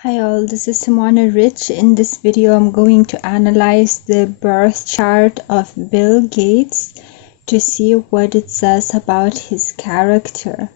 Hi all, this is Simona Rich. In this video, I'm going to analyze the birth chart of Bill Gates to see what it says about his character.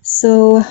So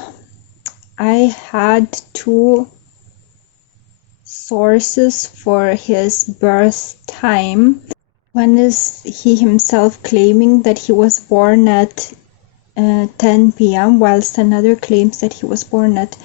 I had two sources for his birth time. One is he himself claiming that he was born at 10 p.m. whilst another claims that he was born at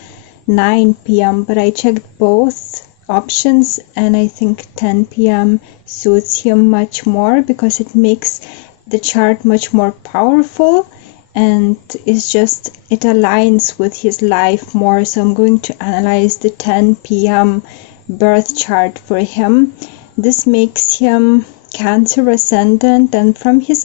9 p.m. but I checked both options and I think 10 p.m. suits him much more because it makes the chart much more powerful and it aligns with his life more. So I'm going to analyze the 10 p.m. birth chart for him. This makes him Cancer ascendant, and from his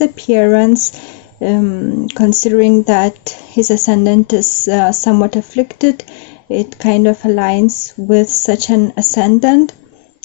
appearance, considering that his ascendant is somewhat afflicted, it kind of aligns with such an ascendant,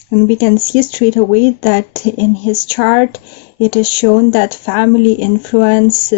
and we can see straight away that in his chart it is shown that family influenced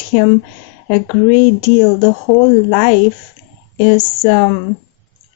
him a great deal. The whole life is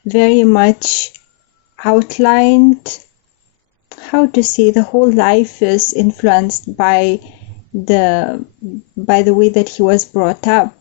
very much outlined. How to say, the whole life is influenced by the way that he was brought up.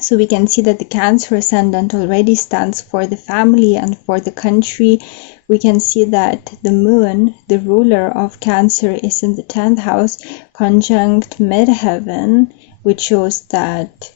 So we can see that the Cancer ascendant already stands for the family and for the country. We can see that the moon, the ruler of Cancer, is in the 10th house, conjunct midheaven, which shows that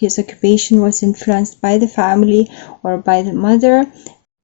his occupation was influenced by the family or by the mother.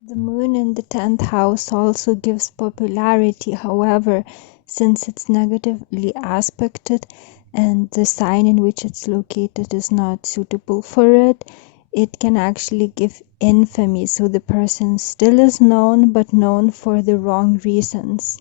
The moon in the 10th house also gives popularity. However, since it's negatively aspected and the sign in which it's located is not suitable for it, it can actually give infamy. So the person still is known, but known for the wrong reasons.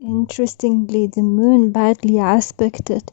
Interestingly, the moon badly aspected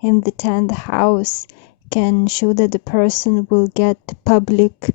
in the 10th house can show that the person will get public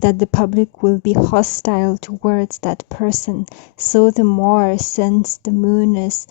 that the public will be hostile towards that person. So the more, since the moon is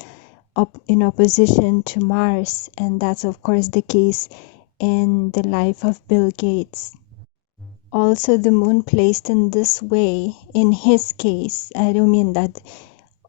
in opposition to Mars, and that's of course the case in the life of Bill Gates. Also, the moon placed in this way, in his case, I don't mean that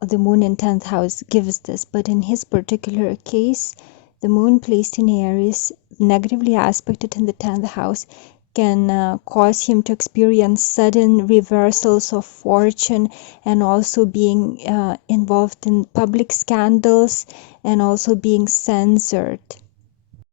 the moon in 10th house gives this, but in his particular case, the moon placed in Aries, negatively aspected in the 10th house, can cause him to experience sudden reversals of fortune, and also being involved in public scandals and also being censored.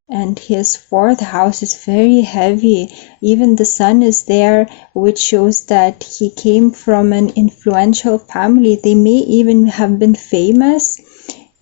And his 4th house is very heavy. Even the sun is there, which shows that he came from an influential family. They may even have been famous,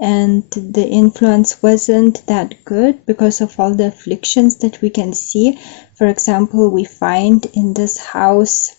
and the influence wasn't that good because of all the afflictions that we can see. For example, we find in this house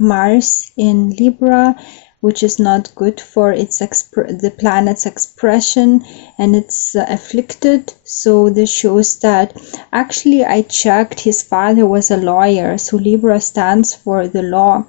Mars in Libra, which is not good for the planet's expression, and it's afflicted. So this shows that, actually I checked, his father was a lawyer, so Libra stands for the law.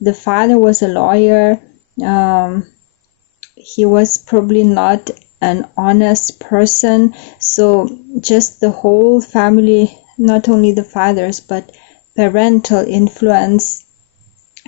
The father was a lawyer. He was probably not an honest person, so just the whole family, not only the fathers but parental influence,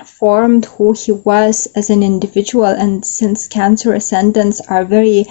formed who he was as an individual. And since Cancer ascendants are very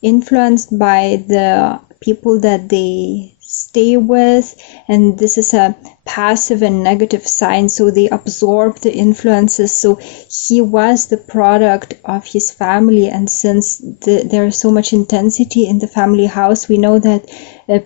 influenced by the people that they stay with, and this is a passive and negative sign, so they absorb the influences. So he was the product of his family, and since there is so much intensity in the family house, we know that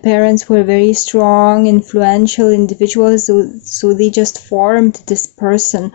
parents were very strong, influential individuals, so they just formed this person.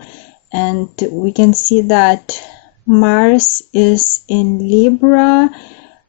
And we can see that Mars is in Libra,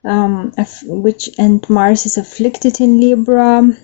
and Mars is afflicted in Libra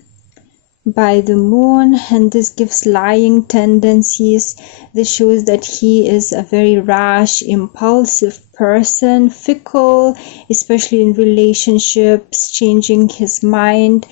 by the moon, and this gives lying tendencies. This shows that he is a very rash, impulsive person, fickle, especially in relationships, changing his mind.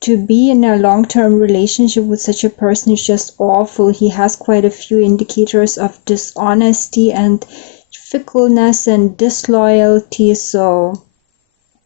To be in a long-term relationship with such a person is just awful. He has quite a few indicators of dishonesty and fickleness and disloyalty. So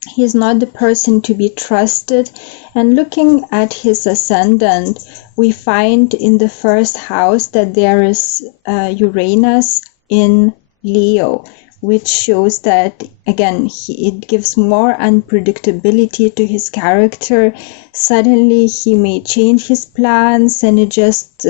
He's not the person to be trusted. And looking at his ascendant, we find in the first house that there is Uranus in Leo, which shows that, again, it gives more unpredictability to his character. Suddenly he may change his plans, and it just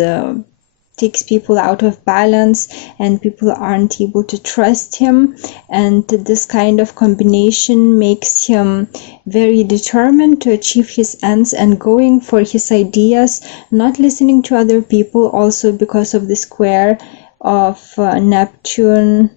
takes people out of balance, and people aren't able to trust him. And this kind of combination makes him very determined to achieve his ends and going for his ideas, not listening to other people, also because of the square of Neptune,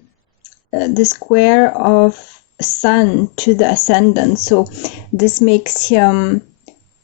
the square of Sun to the ascendant. So this makes him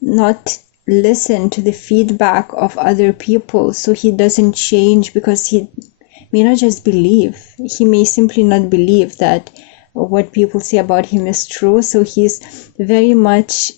not listen to the feedback of other people, so he doesn't change, because he may not just believe, he may simply not believe that what people say about him is true. So he's very much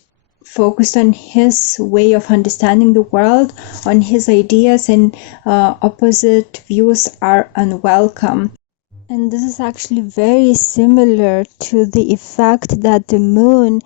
focused on his way of understanding the world, on his ideas, and opposite views are unwelcome. And this is actually very similar to the effect that the moon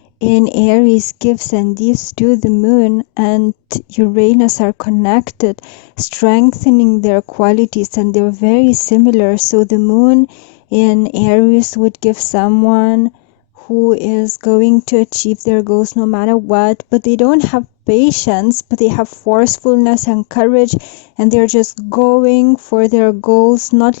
in Aries gives, and these two, the moon and Uranus, are connected, strengthening their qualities, and they're very similar. So the moon in Aries would give someone who is going to achieve their goals no matter what, but they don't have patience, but they have forcefulness and courage, and they're just going for their goals, not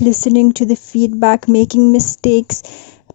listening to the feedback, making mistakes,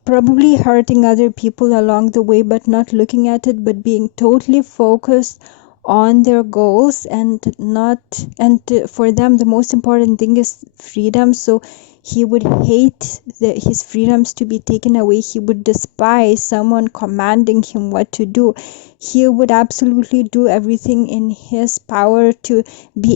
probably hurting other people along the way, but not looking at it, but being totally focused on their goals. And not, and for them the most important thing is freedom. So he would hate his freedoms to be taken away. He would despise someone commanding him what to do. He would absolutely do everything in his power to be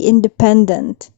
independent.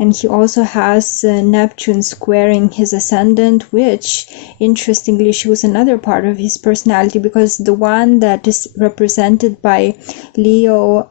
And he also has Neptune squaring his ascendant, which interestingly shows another part of his personality, because the one that is represented by Leo,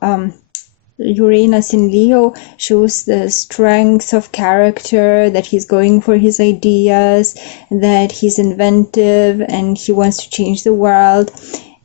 Uranus in Leo, shows the strength of character, that he's going for his ideas, that he's inventive, and he wants to change the world.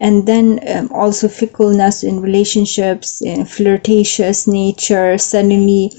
And then also fickleness in relationships, flirtatious nature, suddenly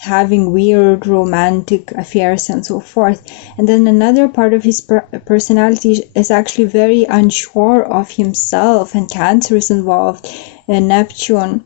having weird romantic affairs and so forth. And then another part of his personality is actually very unsure of himself, and Cancer is involved, and Neptune.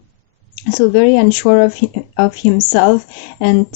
So very unsure of himself, and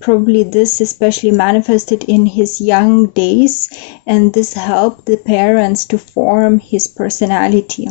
probably this especially manifested in his young days, and this helped the parents to form his personality.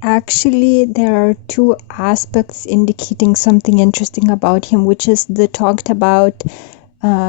Actually, there are two aspects indicating something interesting about him, which is the talked about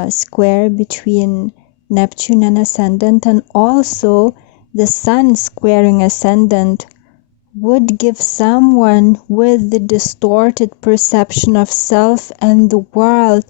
square between Neptune and ascendant, and also the sun squaring ascendant would give someone with the distorted perception of self and the world.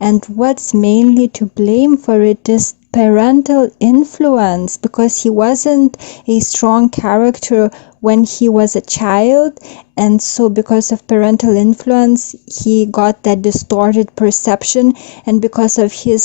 And what's mainly to blame for it is parental influence, because he wasn't a strong character when he was a child, and so because of parental influence he got that distorted perception, and because of his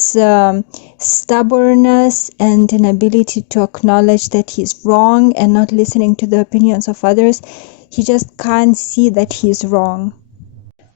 stubbornness and inability to acknowledge that he's wrong and not listening to the opinions of others, he just can't see that he's wrong.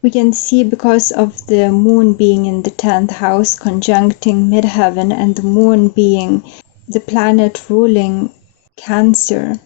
We can see because of the moon being in the 10th house conjuncting midheaven, and the moon being the planet ruling Cancer,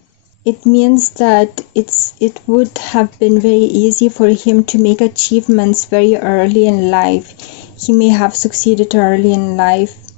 it means that it would have been very easy for him to make achievements very early in life. He may have succeeded early in life,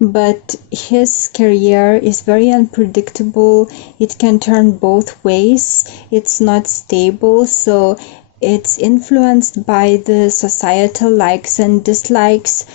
but his career is very unpredictable. It can turn both ways. It's not stable, so it's influenced by the societal likes and dislikes,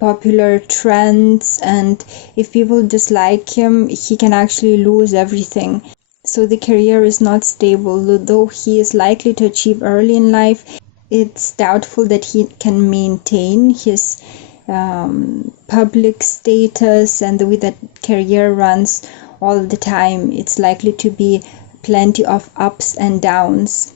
popular trends, and if people dislike him, he can actually lose everything. So the career is not stable. Though he is likely to achieve early in life, it's doubtful that he can maintain his public status, and the way that career runs all the time, it's likely to be plenty of ups and downs.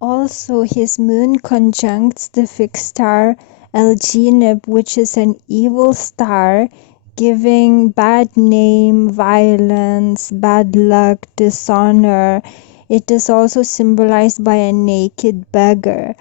Also, his moon conjuncts the fixed star Algenib, which is an evil star giving bad name, violence, bad luck, dishonor. It is also symbolized by a naked beggar.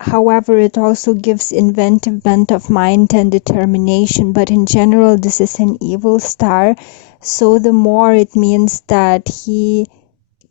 However, it also gives inventive bent of mind and determination, but in general, this is an evil star. So the more it means that he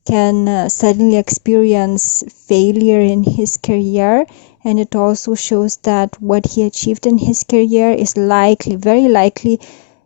can suddenly experience failure in his career, and it also shows that what he achieved in his career is likely, very likely,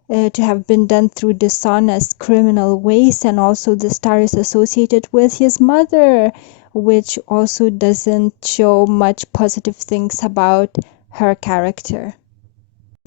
to have been done through dishonest criminal ways. And also the star is associated with his mother, which also doesn't show much positive things about her character.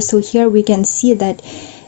So here we can see that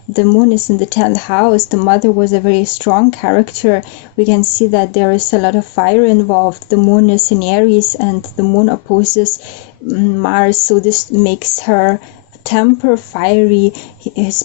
the moon is in the 10th house. The mother was a very strong character. We can see that there is a lot of fire involved. The moon is in Aries and the moon opposes Mars, so this makes her temper fiery.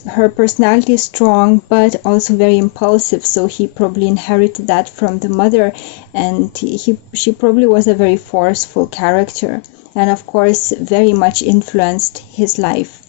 Her personality is strong but also very impulsive, so he probably inherited that from the mother, and she probably was a very forceful character, and of course very much influenced his life.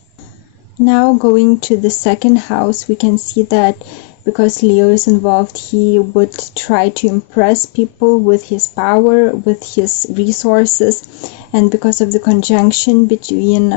Now going to the second house, we can see that because Leo is involved, he would try to impress people with his power, with his resources, and because of the conjunction between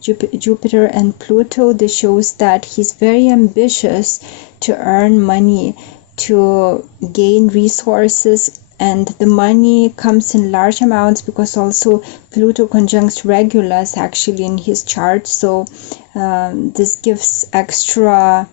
Jupiter and Pluto, this shows that he's very ambitious to earn money, to gain resources, and the money comes in large amounts because also Pluto conjuncts Regulus actually in his chart, so this gives extra,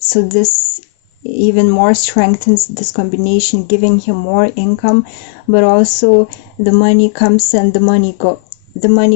so this even more strengthens this combination, giving him more income, but also the money comes and the money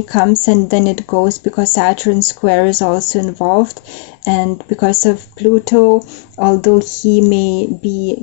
comes and then it goes because Saturn square is also involved, and because of Pluto, although he may be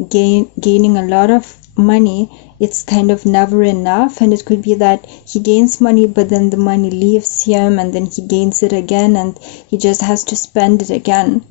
gaining a lot of money, it's kind of never enough, and it could be that he gains money but then the money leaves him and then he gains it again and he just has to spend it again.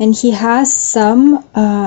And he has some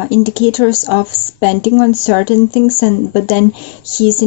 indicators of spending on certain things, but then he's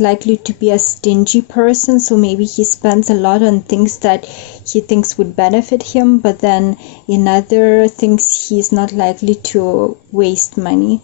likely to be a stingy person, so maybe he spends a lot on things that he thinks would benefit him, but then in other things he's not likely to waste money.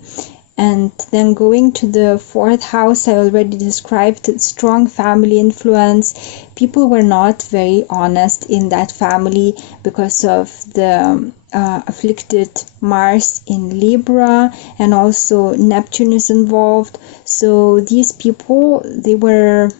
And then going to the fourth house, I already described strong family influence. People were not very honest in that family because of the afflicted Mars in Libra, and also Neptune is involved. So these people, they were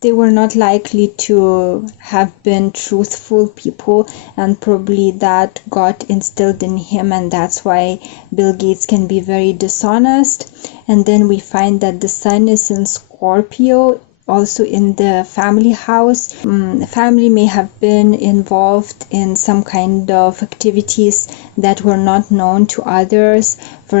not likely to have been truthful people, and probably that got instilled in him, and that's why Bill Gates can be very dishonest. And then we find that the sun is in Scorpio, also in the family house. The family may have been involved in some kind of activities that were not known to others. For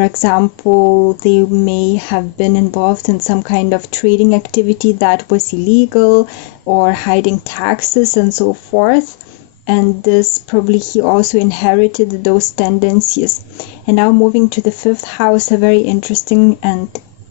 example, they may have been involved in some kind of trading activity that was illegal, or hiding taxes and so forth. And this probably he also inherited those tendencies. And now moving to the fifth house, a very interesting and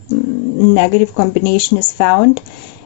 negative combination is found.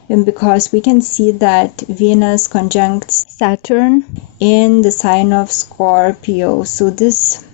And because we can see that Venus conjuncts Saturn in the sign of Scorpio. So this,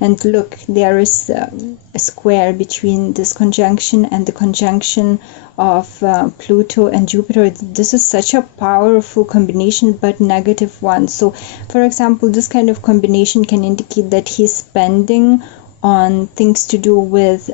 and look, there is a square between this conjunction and the conjunction of Pluto and Jupiter. This is such a powerful combination, but negative one. So, for example, this kind of combination can indicate that he's spending on things to do with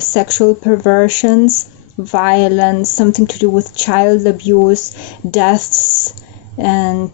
sexual perversions, violence, something to do with child abuse, deaths, and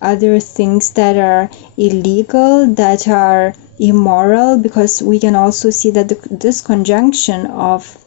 other things that are illegal, that are immoral, because we can also see that this conjunction of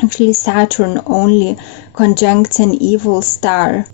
actually Saturn only conjuncts an evil star.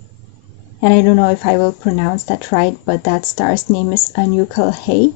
And I don't know if I will pronounce that right, but that star's name is Anukalhei.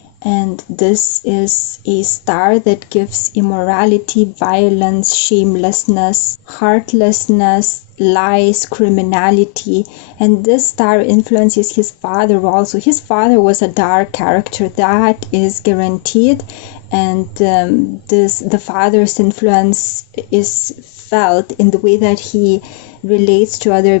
And this is a star that gives immorality, violence, shamelessness, heartlessness, lies, criminality. And this star influences his father also. His father was a dark character, that is guaranteed. and the father's influence is felt in the way that he relates to other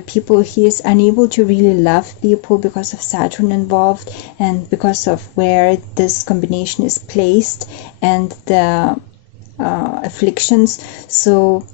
people. He is unable to really love people because of Saturn involved, and because of where this combination is placed and the afflictions. So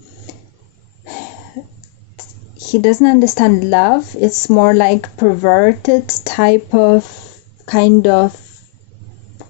he doesn't understand love. It's more like perverted type of kind of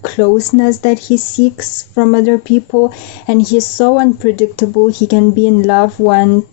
closeness that he seeks from other people, and he's so unpredictable. He can be in love 1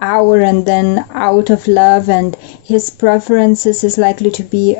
hour and then out of love, and his preferences are likely to be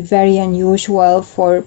very unusual for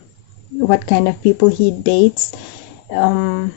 what kind of people he dates. And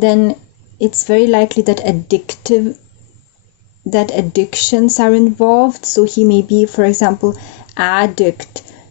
then it's very likely that addictions are involved. So he may be, for example,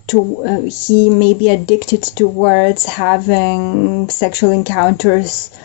he may be addicted towards having sexual encounters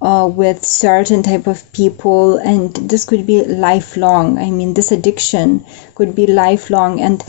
with certain type of people, and this could be lifelong. I mean, this addiction could be lifelong, and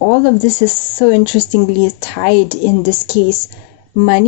all of this is so interestingly tied in this case.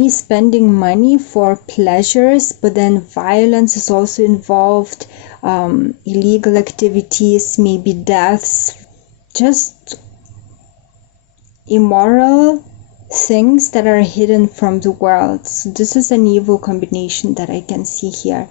Spending money for pleasures, but then violence is also involved, illegal activities, maybe deaths, just immoral things that are hidden from the world. So this is an evil combination that I can see here,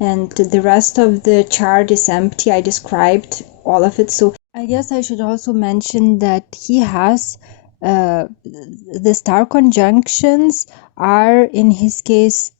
and the rest of the chart is empty. I described all of it. So I guess I should also mention that he has the star conjunctions are, in his case,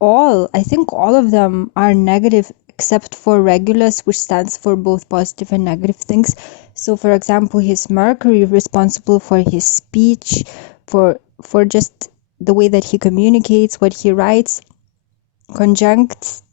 I think all of them are negative except for Regulus, which stands for both positive and negative things. So for example, his Mercury, responsible for his speech, for just the way that he communicates, what he writes, conjuncts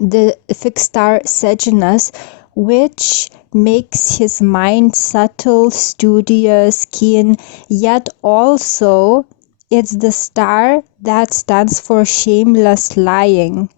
the fixed star Sagittarius, which makes his mind subtle, studious, keen, yet also it's the star that stands for shameless lying.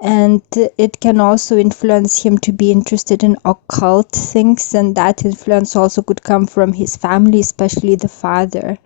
And it can also influence him to be interested in occult things, and that influence also could come from his family, especially the father.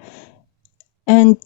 And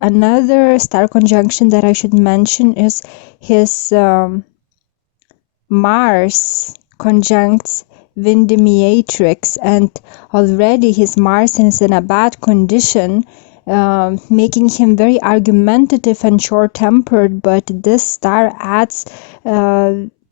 another star conjunction that I should mention is his Mars conjuncts Vindimiatrix, and already his Mars is in a bad condition, making him very argumentative and short-tempered, but this star adds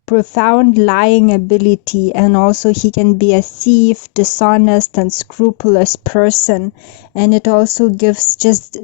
profound lying ability, and also he can be a thief, dishonest, and scrupulous person, and it also gives just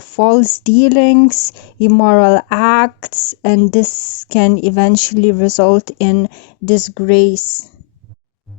false dealings, immoral acts, and this can eventually result in disgrace.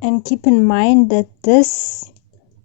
And keep in mind that this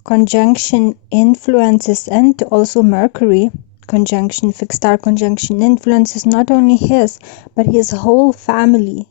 conjunction influences, and also Mercury conjunction, fixed star conjunction, influences not only his, but his whole family.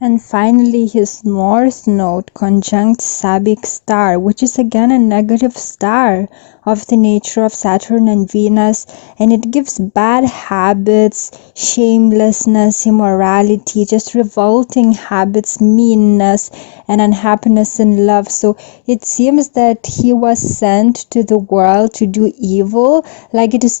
And finally, his North Node conjuncts Sabic star, which is again a negative star of the nature of Saturn and Venus, and it gives bad habits, shamelessness, immorality, just revolting habits, meanness, and unhappiness in love. So it seems that he was sent to the world to do evil, like it is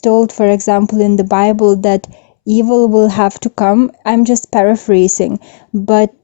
told, for example, in the Bible, that evil will have to come. I'm just paraphrasing, but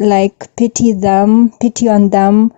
like pity on them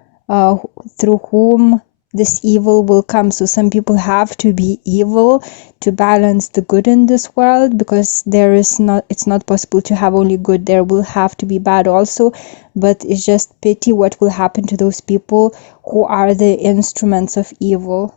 through whom this evil will come. So some people have to be evil to balance the good in this world, because it's not possible to have only good. There will have to be bad also, but it's just pity what will happen to those people who are the instruments of evil.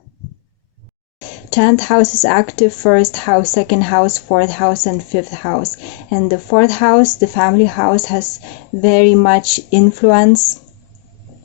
10th house is active, 1st house, 2nd house, 4th house, and 5th house. And the 4th house, the family house, has very much influence,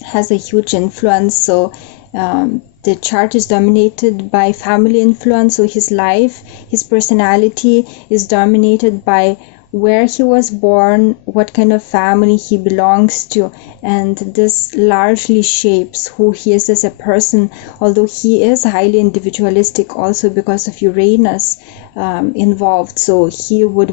has a huge influence. So the chart is dominated by family influence. So his life, his personality is dominated by where he was born, what kind of family he belongs to, and this largely shapes who he is as a person, although he is highly individualistic also because of Uranus involved. So he would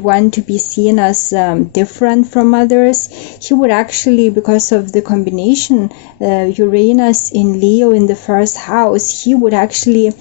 want to be seen as different from others. He would actually, because of the combination Uranus in Leo in the first house, he would actually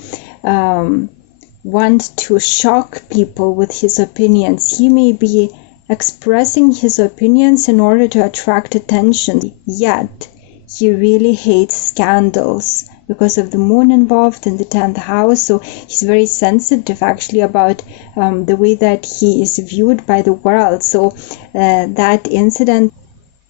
want to shock people with his opinions. He may be expressing his opinions in order to attract attention, yet he really hates scandals because of the moon involved in the 10th house. So he's very sensitive actually about the way that he is viewed by the world. So that incident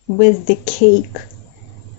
with the cake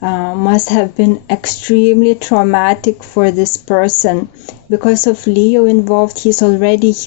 must have been extremely traumatic for this person. Because of Leo involved, he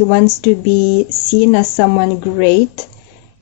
wants to be seen as someone great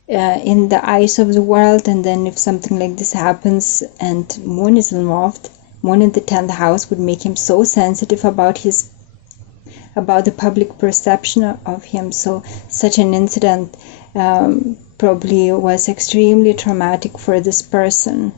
in the eyes of the world, and then if something like this happens and moon is involved, moon in the 10th house would make him so sensitive about the public perception of him. So such an incident probably was extremely traumatic for this person.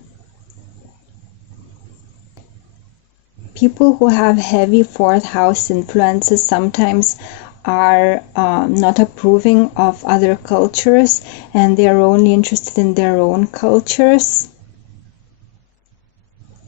People who have heavy 4th house influences sometimes are not approving of other cultures, and they are only interested in their own cultures.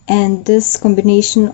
And this combination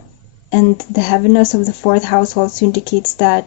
and the heaviness of the 4th house also indicates that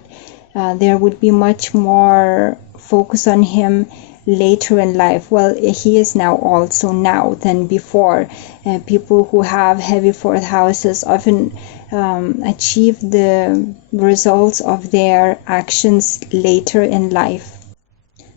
there would be much more focus on him later in life. Well, he is now also now than before. People who have heavy 4th houses often achieve the results of their actions later in life.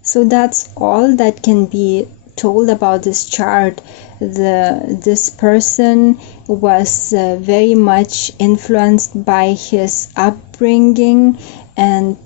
So that's all that can be told about this chart. This person was very much influenced by his upbringing, and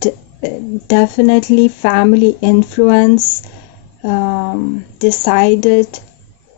definitely family influence decided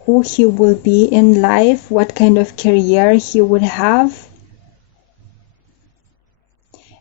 who he will be in life, what kind of career he would have.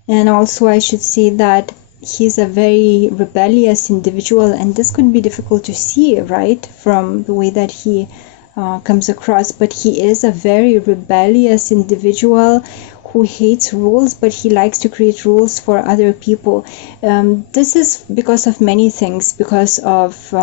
And also I should say that he's a very rebellious individual, and this could be difficult to see, right, from the way that he comes across, but he is a very rebellious individual who hates rules, but he likes to create rules for other people. This is because of many things, because of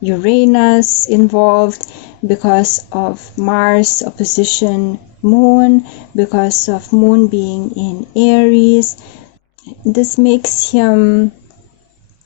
Uranus involved, because of Mars opposition Moon, because of Moon being in Aries. This makes him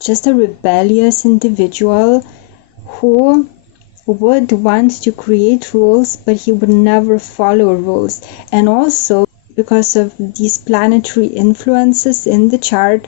just a rebellious individual who would want to create rules, but he would never follow rules. And also because of these planetary influences in the chart,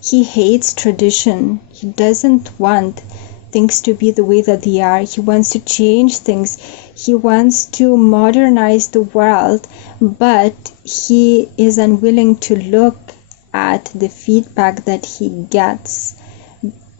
he hates tradition. He doesn't want things to be the way that they are. He wants to change things. He wants to modernize the world, but he is unwilling to look at the feedback that he gets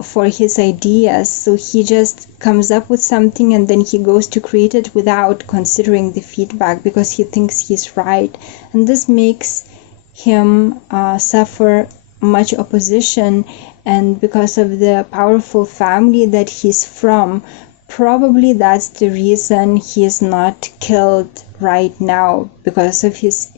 for his ideas. So he just comes up with something and then he goes to create it without considering the feedback because he thinks he's right. And this makes him suffer much opposition, and because of the powerful family that he's from, probably that's the reason he is not killed right now, because of his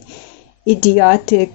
idiotic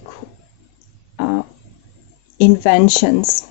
inventions.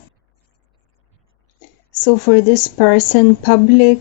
So for this person, public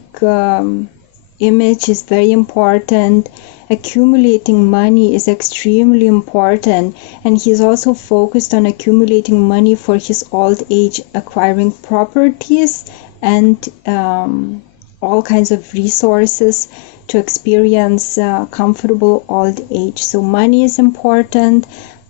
image is very important. Accumulating money is extremely important, and he's also focused on accumulating money for his old age, acquiring properties and all kinds of resources to experience comfortable old age. So money is important,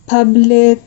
public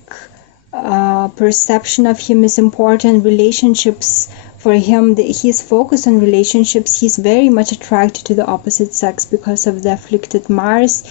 perception of him is important, relationships for him, he's focused on relationships. He's very much attracted to the opposite sex because of the afflicted Mars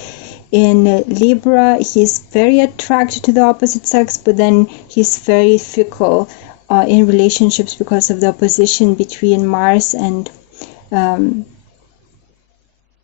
in Libra. He's very attracted to the opposite sex, but then he's very fickle in relationships because of the opposition between Mars and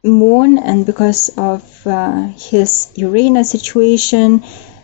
Moon, and because of his Uranus situation.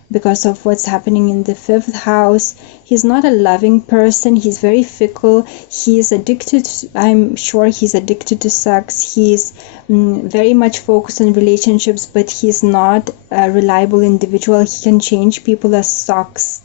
because of what's happening in the 5th house. He's not a loving person. He's very fickle. He's addicted. I'm sure he's addicted to sex. He's very much focused on relationships, but he's not a reliable individual. He can change people as socks.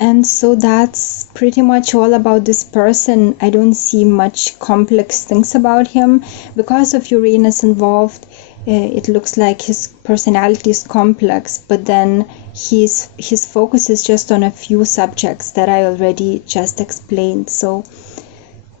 And so that's pretty much all about this person. I don't see much complex things about him. Because of Uranus involved, it looks like his personality is complex, but then his focus is just on a few subjects that I already just explained. So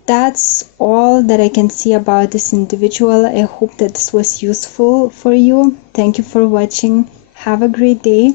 that's all that I can see about this individual. I hope that this was useful for you. Thank you for watching. Have a great day.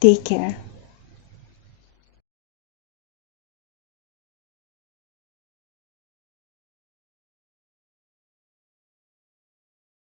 Take care.